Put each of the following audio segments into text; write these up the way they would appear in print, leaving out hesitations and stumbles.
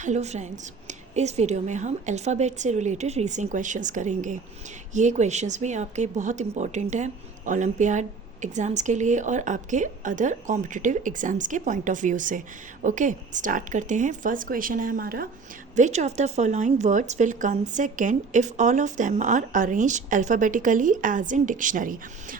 Hello friends, इस video में हम अल्फ़ाबेट से रिलेटेड रीजनिंग क्वेश्चंस करेंगे। ये क्वेश्चंस भी आपके बहुत इंपॉर्टेंट हैं ओलंपियाड एग्ज़ाम्स के लिए और आपके अदर कॉम्पिटिटिव एग्ज़ाम्स के पॉइंट ऑफ व्यू से। ओके, स्टार्ट करते हैं। फर्स्ट क्वेश्चन है हमारा, which of the following words will come second if all of them are arrange alphabetically as in dictionary.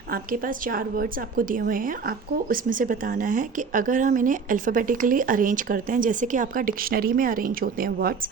आपके पास 4 वर्ड्स आपको दिए हुए हैं, आपको उसमें से बताना है कि अगर हम इन्हें अल्फ़ाबेटिकली अरेंज करते हैं जैसे कि आपका डिक्शनरी में अरेंज होते हैं वर्ड्स,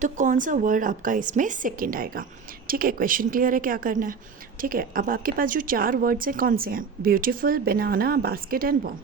तो कौन सा वर्ड आपका इसमें सेकंड आएगा। ठीक है, क्वेश्चन क्लियर है, क्या करना है। ठीक है, अब आपके पास जो 4 वर्ड्स हैं कौन से हैं, beautiful, banana, basket and balm.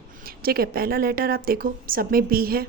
ठीक है, पहला लेटर आप देखो सब में बी है,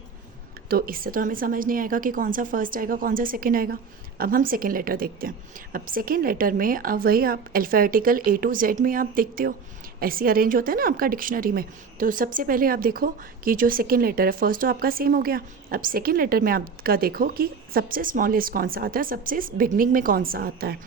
तो इससे तो हमें समझ नहीं आएगा कि कौन सा फर्स्ट आएगा कौन सा सेकंड आएगा। अब हम सेकंड लेटर देखते हैं। अब सेकंड लेटर में अब वही आप अल्फ़ाबेटिकल ए टू जेड में आप देखते हो, ऐसे अरेंज होता है ना आपका डिक्शनरी में। तो सबसे पहले आप देखो कि जो सेकंड लेटर है, फर्स्ट तो आपका सेम हो गया। अब सेकंड लेटर में आपका देखो कि सबसे स्मॉलेस्ट कौन सा आता है, सबसे बिगनिंग में कौन सा आता है।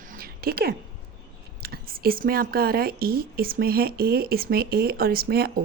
ठीक है, इसमें आपका आ रहा है ई, इसमें है ए, इसमें ए और इसमें है ओ।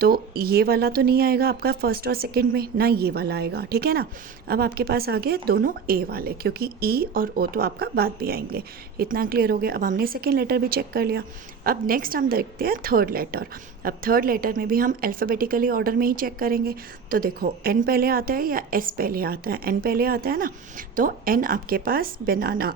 तो ये वाला तो नहीं आएगा आपका फर्स्ट और सेकंड में, ना ये वाला आएगा। ठीक है ना। अब आपके पास आ गए दोनों ए वाले, क्योंकि ई और ओ तो आपका बाद भी आएंगे। इतना क्लियर हो गया। अब हमने सेकंड लेटर भी चेक कर लिया। अब नेक्स्ट हम देखते हैं थर्ड लेटर। अब थर्ड लेटर में भी हम अल्फ़ाबेटिकली ऑर्डर में ही चेक करेंगे। तो देखो एन पहले आता है या एस पहले आता है, एन पहले आता है ना, तो एन आपके पास बनाना।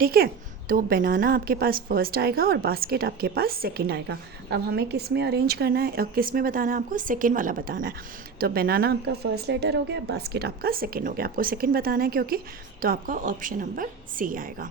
ठीक है, तो बनाना आपके पास फर्स्ट आएगा और बास्केट आपके पास सेकंड आएगा। अब हमें किस में अरेंज करना है और किस में बताना है, आपको सेकंड वाला बताना है। तो बनाना आपका फर्स्ट लेटर हो गया, बास्केट आपका सेकंड हो गया। आपको सेकंड बताना है क्योंकि, तो आपका ऑप्शन नंबर सी आएगा।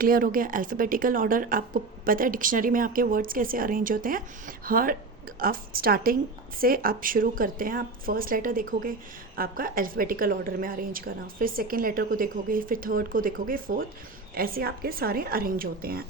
क्लियर हो गया। अल्फ़ाबेटिकल ऑर्डर आपको पता है डिक्शनरी में आपके वर्ड्स कैसे अरेंज होते हैं। हर आप स्टार्टिंग से आप शुरू करते हैं, आप फर्स्ट लेटर देखोगे आपका अल्फ़ाबेटिकल ऑर्डर में अरेंज करना, फिर सेकंड लेटर को देखोगे, फिर थर्ड को देखोगे, फोर्थ, ऐसे आपके सारे अरेंज होते हैं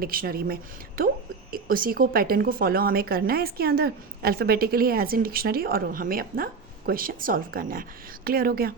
डिक्शनरी में। तो उसी को पैटर्न को फॉलो हमें करना है इसके अंदर अल्फ़ाबेटिकली एज इन डिक्शनरी, और हमें अपना क्वेश्चन सॉल्व करना है। क्लियर हो गया।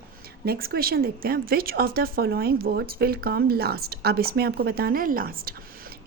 नेक्स्ट क्वेश्चन देखते हैं, which of the following words will come last. अब इसमें आपको बताना है last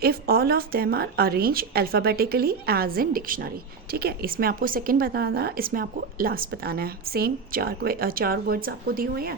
if all of them are arrange alphabetically as in dictionary. ठीक है, इसमें आपको सेकंड बताना है, इसमें आपको लास्ट बताना है। सेम चार वर्ड्स आपको दिए हुए हैं,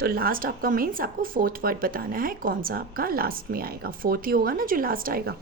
तो लास्ट आपका मीन्स आपको फोर्थ वर्ड बताना है, कौन सा आपका लास्ट में आएगा, फोर्थ ही होगा ना जो लास्ट आएगा।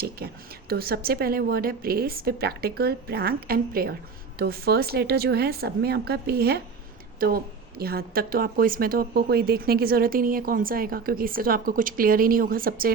ठीक है, तो सबसे पहले वर्ड है प्रेस, फिर प्रैक्टिकल, प्रैंक एंड प्रेयर। तो फर्स्ट लेटर जो है सब में आपका पी है, तो यहाँ तक तो आपको इसमें तो आपको कोई देखने की ज़रूरत ही नहीं है कौन सा आएगा, क्योंकि इससे तो आपको कुछ क्लियर ही नहीं होगा। सबसे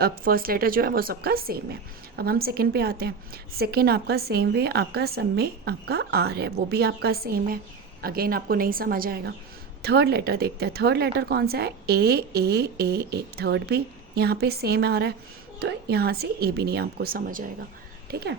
फर्स्ट लेटर जो है वो सबका सेम है। अब हम सेकंड पे आते हैं। सेकंड आपका सेम वे, आपका सब में आपका आर है, वो भी आपका सेम है। अगेन आपको नहीं समझ आएगा। थर्ड लेटर देखते हैं, थर्ड लेटर कौन सा है, ए। थर्ड भी यहाँ पे सेम आ रहा है, तो यहाँ से ए भी नहीं आपको समझ आएगा। ठीक है,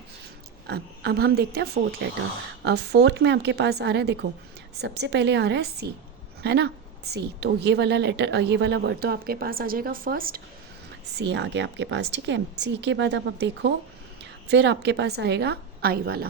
अब हम देखते हैं फोर्थ लेटर। अब फोर्थ में आपके पास आ रहा है, देखो सबसे पहले आ रहा है सी, है ना, सी। तो ये वाला लेटर, ये वाला वर्ड तो आपके पास आ जाएगा फर्स्ट, सी आ गया आपके पास। ठीक है, सी के बाद अब देखो फिर आपके पास आएगा आई वाला,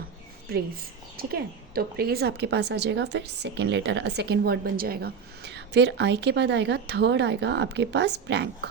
प्रेज। ठीक है, तो प्रेज आपके पास आ जाएगा, फिर सेकेंड लेटर सेकेंड वर्ड बन जाएगा। फिर आई के बाद आएगा थर्ड आएगा आपके पास प्रैंक।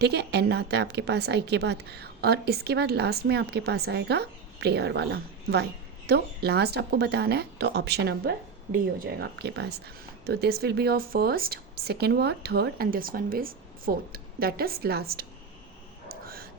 ठीक है, एन आता है आपके पास आई के बाद, और इसके बाद लास्ट में आपके पास आएगा प्रेयर वाला, वाई। तो लास्ट आपको बताना है, तो ऑप्शन नंबर डी हो जाएगा आपके पास। तो this will be your first, second word, third and this one is fourth, that is last.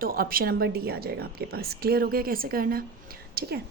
तो ऑप्शन नंबर डी आ जाएगा आपके पास। क्लियर हो गया कैसे करना है। ठीक है,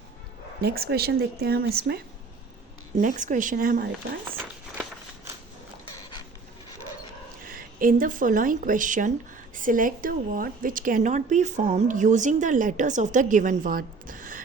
नेक्स्ट क्वेश्चन देखते हैं हम इसमें। नेक्स्ट क्वेश्चन है हमारे पास, in the following question select the word which can not be formed using the letters of the given word.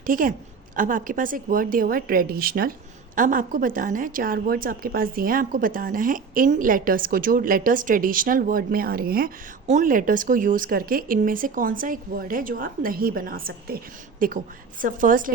ठीक है, अब आपके पास एक वर्ड दिया हुआ है ट्रेडिशनल। अब आपको बताना है, 4 वर्ड्स आपके पास दिए हैं, आपको बताना है इन लेटर्स को, जो लेटर्स ट्रेडिशनल वर्ड में आ रहे हैं उन लेटर्स को यूज़ करके इनमें से कौन सा एक वर्ड है जो आप नहीं बना सकते। देखो सब फर्स्ट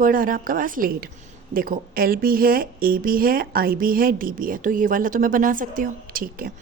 वर्ड आ रहा है आपका पास लेड। देखो एल भी है, ए भी है, आई भी है, डी भी है, तो ये वाला तो मैं बना सकती हूँ। ठीक है,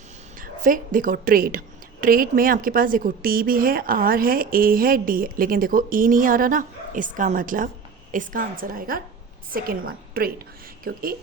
फिर देखो ट्रेड, ट्रेड में आपके पास देखो टी भी है, आर है, ए है, डी है, लेकिन देखो ई नहीं आ रहा ना, इसका मतलब इसका आंसर आएगा सेकेंड वन, ट्रेड, क्योंकि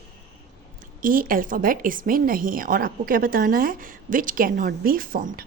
ई अल्फ़ाबेट इसमें नहीं है। और आपको क्या बताना है, विच कैन नॉट बी फॉर्म्ड।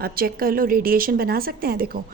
आप चेक कर लो, रेडिएशन बना सकते हैं। देखो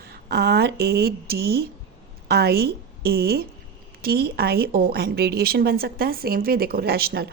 RADIATION रेडिएशन बन सकता है। सेम वे देखो रैशनल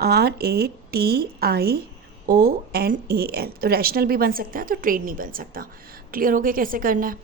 RATIONAL। तो रैशनल भी बन सकता है, तो ट्रेड नहीं बन सकता। क्लियर हो गया कैसे करना है?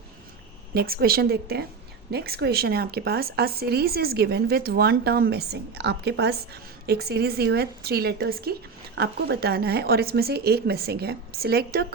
नेक्स्ट क्वेश्चन देखते हैं। नेक्स्ट क्वेश्चन है आपके पास, a series is given with one term missing. आपके पास एक सीरीज दी हुई है 3 लेटर्स की, आपको बताना है और इसमें से एक मिसिंग है। Select the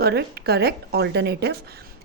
correct alternative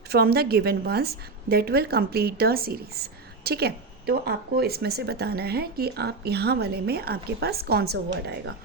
from the given ones that will complete the series. ठीक है, तो आपको इसमें से बताना है कि आप यहाँ वाले में आपके पास कौन सा वर्ड आएगा।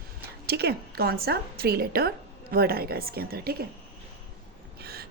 ठीक है, कौन सा 3 लेटर वर्ड आएगा इसके अंदर। ठीक है,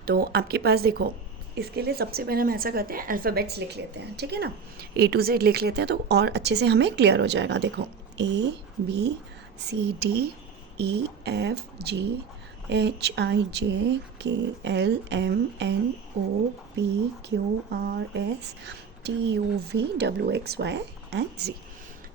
तो आपके पास देखो, इसके लिए सबसे पहले हम ऐसा करते हैं, अल्फ़ाबेट्स लिख लेते हैं। ठीक है ना, A to Z लिख लेते हैं तो और अच्छे से हमें क्लियर हो जाएगा। देखो ABCDEFGHIJKLMNOPQRSTUVWXYZ।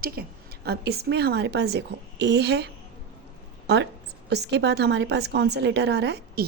ठीक है, अब इसमें हमारे पास देखो A है और उसके बाद हमारे पास कौन सा लेटर आ रहा है? E।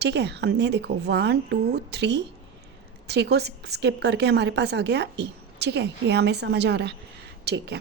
ठीक है, हमने देखो 1 2 3 को स्किप करके हमारे पास आ गया E। ठीक है, ये हमें समझ आ रहा है। ठीक है,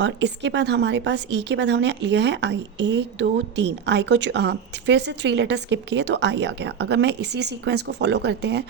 और इसके बाद हमारे पास E के बाद हमने लिया है I। 1 2 3 I को फिर से 3 लेटर स्किप किए तो I आ गया। अगर मैं इसी सीक्वेंस को फॉलो करते हैं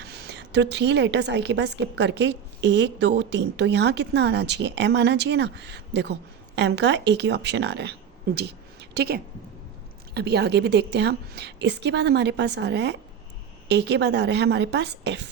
तो 3 लेटर्स I के बाद स्किप करके 1 2 3, तो यहाँ कितना आना चाहिए? M आना चाहिए ना। देखो M का एक ही ऑप्शन आ रहा है, जी। ठीक है, अभी आगे भी देखते हैं हम। इसके बाद हमारे पास आ रहा है A के बाद आ रहा है हमारे पास F।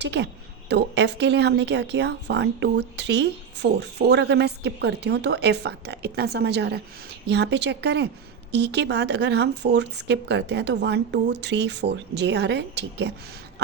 ठीक है, तो F के लिए हमने क्या किया? 1 2 3 4 अगर मैं स्किप करती हूँ तो F आता है। इतना समझ आ रहा है? यहाँ पे चेक करें, E के बाद अगर हम 4 स्किप करते हैं तो 1 2 3 4 J आ रहा है। ठीक है,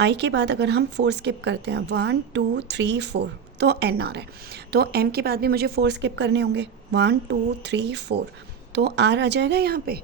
I के बाद अगर हम 4 स्किप करते हैं 1 2 3 4 तो N आ रहा है। तो M के बाद भी मुझे 4 स्किप करने होंगे, 1 2 3 4 तो R आ जाएगा यहाँ पे।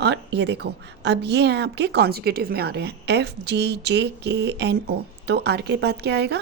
और ये देखो, अब ये हैं आपके कॉन्जिक्यूटिव में आ रहे हैं FGJKNO, तो R के बाद क्या आएगा?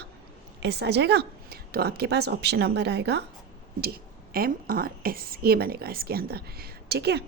S आ जाएगा। तो आपके पास ऑप्शन नंबर आएगा D, MRS, ये बनेगा इसके अंदर। ठीक है,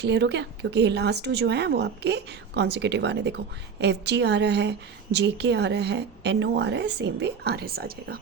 क्लियर हो गया? क्योंकि ये लास्ट 2 जो हैं वो आपके कॉन्जिक्यूटिव आ रहे हैं। देखो FG आ रहा है, JK आ रहा है, NO आ रहा है, सेम वे RS आ जाएगा।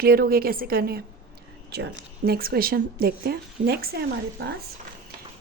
क्लियर हो गया कैसे करने हैं? चलो नेक्स्ट क्वेश्चन देखते हैं। नेक्स्ट है हमारे पास,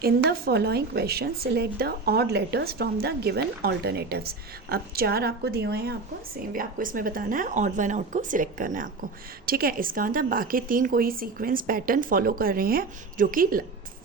in the following question select the odd letters from the given alternatives. अब 4 आपको दिए हुए हैं, आपको सेम वे आपको इसमें बताना है, ऑड वन आउट को सिलेक्ट करना है आपको। ठीक है, इसका मतलब बाकी 3 कोई सीक्वेंस पैटर्न फॉलो कर रहे हैं जो कि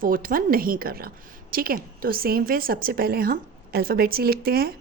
4th वन नहीं कर रहा। ठीक है, तो सेम वे सबसे पहले हम अल्फ़ाबेट्स ही लिखते हैं,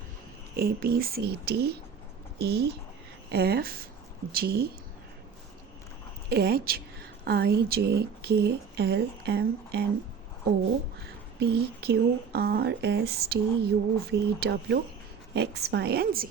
ABCDEFGHIJKLMNOPQRSTUVWXYZ।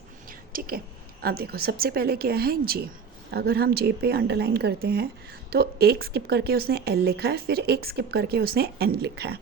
ठीक है, अब देखो सबसे पहले क्या है? J। अगर हम J पे अंडरलाइन करते हैं तो एक स्किप करके उसने L लिखा है, फिर एक स्किप करके उसने N लिखा है।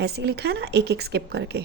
ऐसे ही लिखा है ना, एक स्किप करके।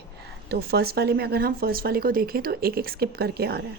तो फर्स्ट वाले में अगर हम फर्स्ट वाले को देखें तो एक स्किप करके आ रहा है।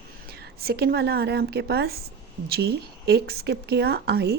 सेकंड वाला आ रहा है आपके पास G, एक स्किप किया I,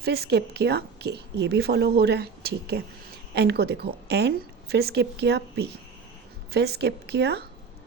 फिर स्किप किया K, ये भी फॉलो हो रहा है। ठीक है, N को देखो, N फिर स्किप किया P, फिर स्किप किया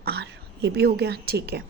R, ये भी हो गया। ठीक है,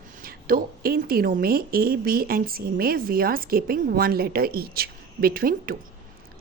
तो इन तीनों में A, B एंड C में we are skipping 1 letter each between 2।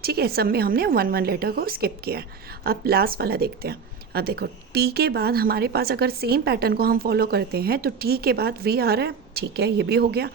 ठीक है, सब में हमने 1 लेटर को स्किप किया। अब लास्ट वाला देखते हैं। अब देखो T के बाद हमारे पास अगर सेम पैटर्न को हम फॉलो करते हैं तो T के बाद V आ रहा है। ठीक है, ये भी हो गया।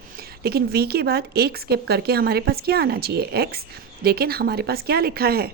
लेकिन V के बाद एक स्किप करके हमारे पास क्या आना चाहिए? X, लेकिन हमारे पास क्या लिखा है?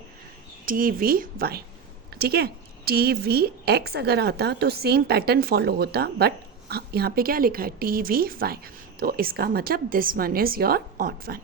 TVY। ठीक है, TVX अगर आता तो सेम पैटर्न फॉलो होता, बट यहाँ पे क्या लिखा है? TVY। तो इसका मतलब this one is your odd one.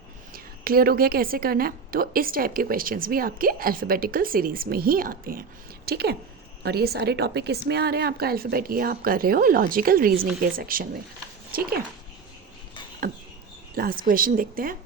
Clear हो गया कैसे करना है? तो इस टाइप के क्वेश्चंस भी आपके अल्फ़ाबेटिकल सीरीज़ में ही आते हैं। ठीक है, और ये सारे टॉपिक किस में आ रहे हैं? आपका अल्फ़ाबेट ये आप कर रहे हो लॉजिकल रीजनिंग के सेक्शन में। ठीक है, अब लास्ट क्वेश्चन देखते हैं।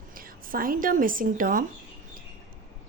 Find the missing term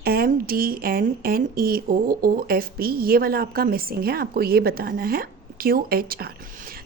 MDNNEOOFP, ये वाला आपका मिसिंग है, आपको ये बताना है QHR।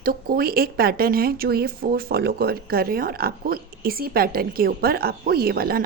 तो कोई एक पैटर्न है जो ये 4 फॉलो कर रहे हैं और आपको इसी पैटर्न के ऊपर आपको ये वाला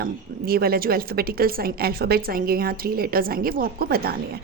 जो अल्फ़ाबेट्स आएंगे, यहाँ 3 लेटर्स आएंगे, वो आपको बताने हैं।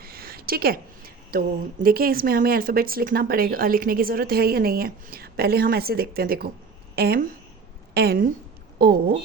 ठीक है, तो देखें इसमें हमें अल्फ़ाबेट्स लिखना पड़ेगा, लिखने की ज़रूरत है या नहीं है? पहले हम ऐसे देखते हैं। देखो MNO,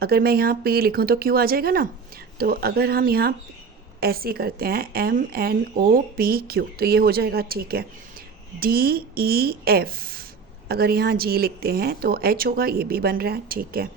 अगर मैं यहाँ P लिखूँ तो Q आ जाएगा ना। तो अगर हम यहाँ ऐसे ही करते हैं MNOPQ, तो ये हो जाएगा, ठीक है। DEF, अगर यहाँ G लिखते हैं तो H होगा, ये भी बन रहा है, ठीक है।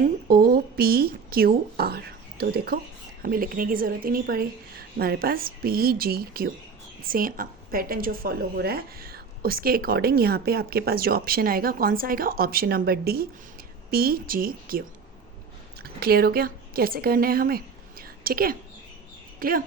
NOPQR, तो देखो हमें लिखने की ज़रूरत ही नहीं पड़ी, हमारे पास PGQ सेम पैटर्न जो फॉलो हो रहा है उसके अकॉर्डिंग यहाँ पे आपके पास जो ऑप्शन आएगा कौन सा आएगा, option number D, PGQ। Clear हो गया कैसे करना है हमें, ठीक है, क्लियर।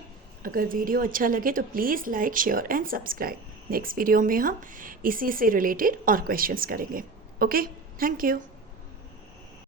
अगर वीडियो अच्छा लगे तो please like, share and subscribe. Next video में हम इसी से रिलेटेड और क्वेश्चंस करेंगे। Okay, thank you.